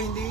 ఎక్కువైంది.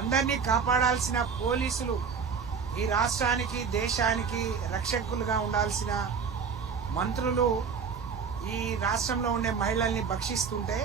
అందరినీ కాపాడాల్సిన పోలీసులు ఈ రాష్ట్రానికి దేశానికి రక్షకులుగా ఉండాల్సిన మంత్రులు ఈ రాష్ట్రంలో ఉండే మహిళల్ని భక్షిస్తుంటే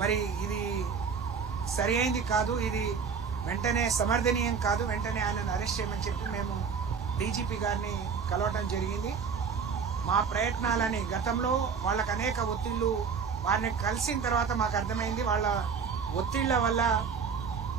మరి ఇది సరి అయింది కాదు, ఇది వెంటనే సమర్థనీయం కాదు. వెంటనే ఆయనను అరెస్ట్ చేయమని చెప్పి మేము డీజీపీ గారిని కలవటం జరిగింది. మా ప్రయత్నాలని గతంలో వాళ్ళకు అనేక ఒత్తిళ్లు, వారిని కలిసిన తర్వాత మాకు అర్థమైంది వాళ్ళ ఒత్తిళ్ల వల్ల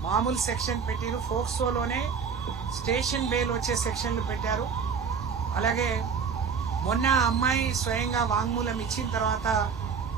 మామూలు సెక్షన్ పెట్టారు, ఫోక్సోలోనే స్టేషన్ బెయిల్ వచ్చే సెక్షన్లు పెట్టారు. అలాగే మొన్న అమ్మాయి స్వయంగా వాంగ్మూలం ఇచ్చిన తర్వాత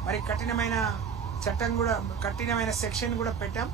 మరి కఠినమైన చట్టం కూడా, కఠినమైన సెక్షన్ కూడా పెట్టాం.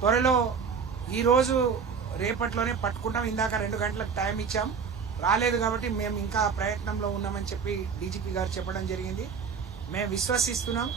త్వరలో ఈరోజు రేపట్లోనే పట్టుకుంటాం. ఇందాక 2 గంటలకు టైం ఇచ్చాం, రాలేదు కాబట్టి మేము ఇంకా ప్రయత్నంలో ఉన్నామని చెప్పి డీజీపీ గారు చెప్పడం జరిగింది. మేము విశ్వసిస్తున్నాం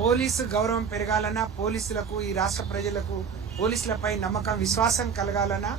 పోలీసు గౌరవం పెరగాలన్నా, పోలీసులకు ఈ రాష్ట్ర ప్రజలకు పోలీసులపై నమ్మకం విశ్వాసం కలగాలన్నా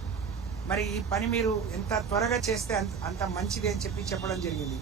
మరి ఈ పని మీరు ఎంత త్వరగా చేస్తే అంత మంచిది అని చెప్పి చెప్పడం జరిగింది.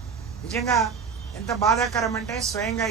నిజంగా ఎంత బాధాకరం అంటే స్వయంగా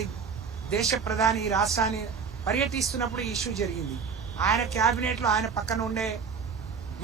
దేశ ప్రధాని ఈ రాష్ట్రాన్ని పర్యటిస్తున్నప్పుడు ఈ ఇష్యూ జరిగింది. ఆయన క్యాబినెట్లో ఆయన పక్కన ఉండే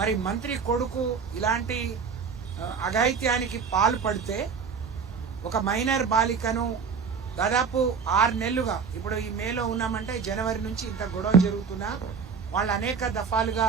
మరి మంత్రి కొడుకు ఇలాంటి అఘాయిత్యానికి పాల్పడితే ఒక మైనర్ బాలికను దాదాపు 6 నెలలుగా, ఇప్పుడు ఈ మేలో ఉన్నామంటే జనవరి నుంచి ఇంత గొడవ జరుగుతున్నా వాళ్ళు అనేక దఫాలుగా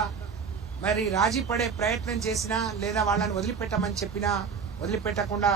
మరి రాజీ పడే ప్రయత్నం చేసినా లేదా వాళ్ళని వదిలిపెట్టమని చెప్పినా వదిలిపెట్టకుండా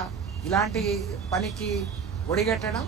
ఇలాంటి పనికి ఒడిగట్టడం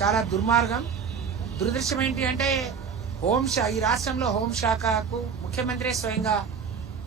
చాలా దుర్మార్గం. దురదృష్టం ఏంటి అంటే ఈ రాష్ట్రంలో హోంశాఖకు ముఖ్యమంత్రి స్వయంగా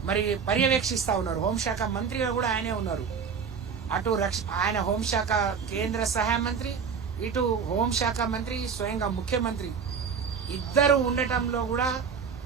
మరి పర్యవేక్షిస్తా ఉన్నారు. హోంశాఖ మంత్రిగా కూడా ఆయనే ఉన్నారు. అటు ఆయన హోంశాఖ కేంద్ర సహాయ మంత్రి, ఇటు హోంశాఖ మంత్రి, స్వయంగా ముఖ్యమంత్రి ఇద్దరు ఉండటంలో కూడా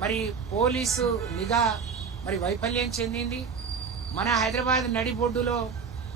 మరి పోలీసు నిఘా మరి వైఫల్యం చెందింది. మన హైదరాబాద్ నడిబొడ్డులో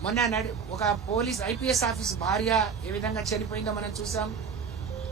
మొన్న ఒక పోలీస్ ఐపీఎస్ ఆఫీస్ భార్య ఏ విధంగా చనిపోయిందో మనం చూసాం.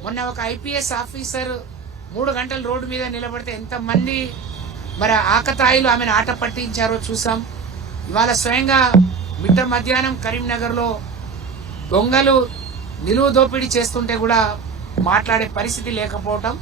మొన్న ఒక ఐపీఎస్ ఆఫీసర్ 3 గంటలు రోడ్డు మీద నిలబడితే ఎంతమంది మరి ఆకతాయిలు ఆమెను ఆట పట్టించారో చూసాం. ఇవాళ స్వయంగా మిట్ట మధ్యాహ్నం కరీంనగర్లో దొంగలు నిలువు దోపిడీ చేస్తుంటే కూడా మాట్లాడే పరిస్థితి లేకపోవటం,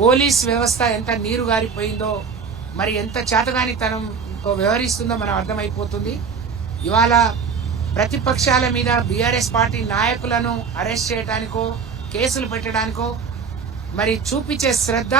పోలీస్ వ్యవస్థ ఎంత నీరు గారిపోయిందో, మరి ఎంత చేతగానితనంతో వ్యవహరిస్తుందో మనం అర్థమైపోతుంది. ఇవాళ ప్రతిపక్షాల మీద బీఆర్ఎస్ పార్టీ నాయకులను అరెస్ట్ చేయడానికో కేసులు పెట్టడానికో మరి చూపించే శ్రద్ధ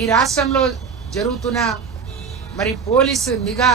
ఈ రాష్ట్రంలో జరుగుతున్న మరి పోలీసు నిఘా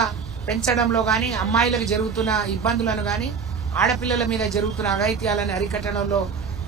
పెంచడంలో కానీ, అమ్మాయిలకు జరుగుతున్న ఇబ్బందులను కానీ, ఆడపిల్లల మీద జరుగుతున్న అఘాయిత్యాలను అరికట్టడంలో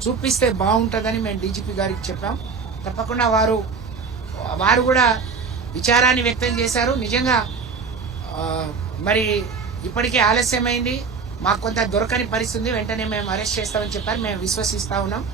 చూపిస్తే బాగుంటుందని మేము డీజీపీ గారికి చెప్పాం. తప్పకుండా వారు కూడా విచారాన్ని వ్యక్తం చేశారు. నిజంగా మరి ఇప్పటికే ఆలస్యమైంది, మాకు కొంత దొరకని పరిస్థితి, వెంటనే మేము అరెస్ట్ చేస్తామని చెప్పారు. మేము విశ్వసిస్తా ఉన్నాం.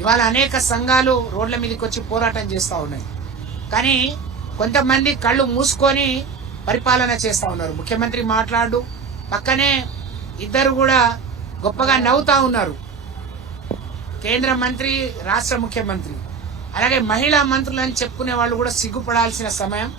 ఇవాళ అనేక సంఘాలు రోడ్ల మీదకి వచ్చి పోరాటం చేస్తూ ఉన్నాయి. కానీ కొంతమంది కళ్ళు మూసుకొని పరిపాలన చేస్తూ ఉన్నారు. ముఖ్యమంత్రి మాట్లాడు, పక్కనే ఇద్దరు కూడా గొప్పగా నవ్వుతా ఉన్నారు, కేంద్ర మంత్రి, రాష్ట్ర ముఖ్యమంత్రి. అలాగే మహిళా మంత్రులు అని చెప్పుకునే వాళ్ళు కూడా సిగ్గుపడాల్సిన సమయం.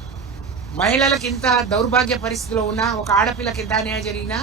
మహిళలకు ఇంత దౌర్భాగ్య పరిస్థితిలో ఉన్నా, ఒక ఆడపిల్లకి ఎంత అన్యాయం జరిగినా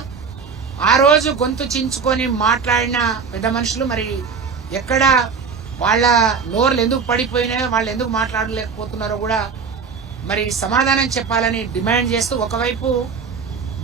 ఆ రోజు గొంతు చించుకొని మాట్లాడిన పెద్ద మనుషులు మరి ఎక్కడ వాళ్ళ నోర్లు ఎందుకు పడిపోయినాయో, వాళ్ళు ఎందుకు మాట్లాడలేకపోతున్నారో కూడా మరి సమాధానం చెప్పాలని డిమాండ్ చేస్తూ, ఒకవైపు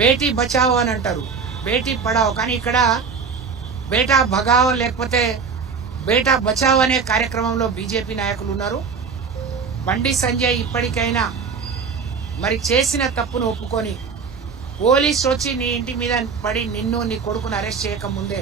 బేటీ బచావో అని అంటారు, బేటీ పడావో, కానీ ఇక్కడ బేటా భగావో లేకపోతే బేటా బచావో అనే కార్యక్రమంలో బీజేపీ నాయకులు ఉన్నారు. బండి సంజయ్ ఇప్పటికైనా మరి చేసిన తప్పును ఒప్పుకొని పోలీసు వచ్చి నీ ఇంటి మీద పడి నిన్ను నీ కొడుకును అరెస్ట్ చేయకముందే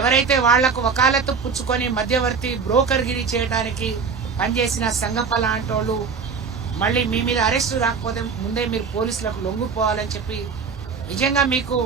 ఎవరైతే వాళ్లకు వకాలత్తు పుచ్చుకొని మధ్యవర్తి బ్రోకర్గిరి చేయడానికి పనిచేసిన సంగప్ప లాంటి వాళ్ళు మళ్ళీ మీ మీద అరెస్టు రాకపోతే ముందే మీరు పోలీసులకు లొంగిపోవాలని చెప్పి, నిజంగా మీకు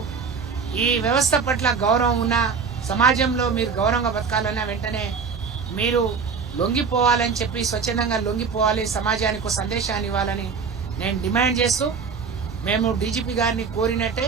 ఈ వ్యవస్థ పట్ల గౌరవం ఉన్న, సమాజంలో మీరు గౌరవంగా బతకాలన్నా వెంటనే మీరు లొంగిపోవాలని చెప్పి, స్వచ్ఛందంగా లొంగిపోవాలి, సమాజానికి సందేశాన్ని ఇవ్వాలని నేను డిమాండ్ చేస్తూ, మేము డీజీపీ గారిని కోరినట్టే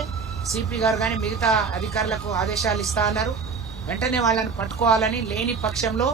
సిపి గారు కానీ మిగతా అధికారులకు ఆదేశాలు ఇస్తా అన్నారు. వెంటనే వాళ్ళని పట్టుకోవాలని, లేని పక్షంలో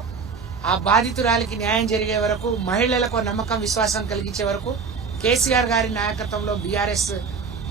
ఆ బాధితురాలికి న్యాయం జరిగే వరకు, మహిళలకు నమ్మకం విశ్వాసం కలిగించే వరకు కేసీఆర్ గారి నాయకత్వంలో బీఆర్ఎస్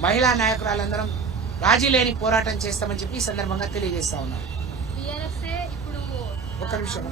మహిళా నాయకురాలందరం రాజీ లేని పోరాటం చేస్తామని చెప్పి ఈ సందర్భంగా తెలియజేస్తా ఉన్నారు. ఒక్క నిమిషం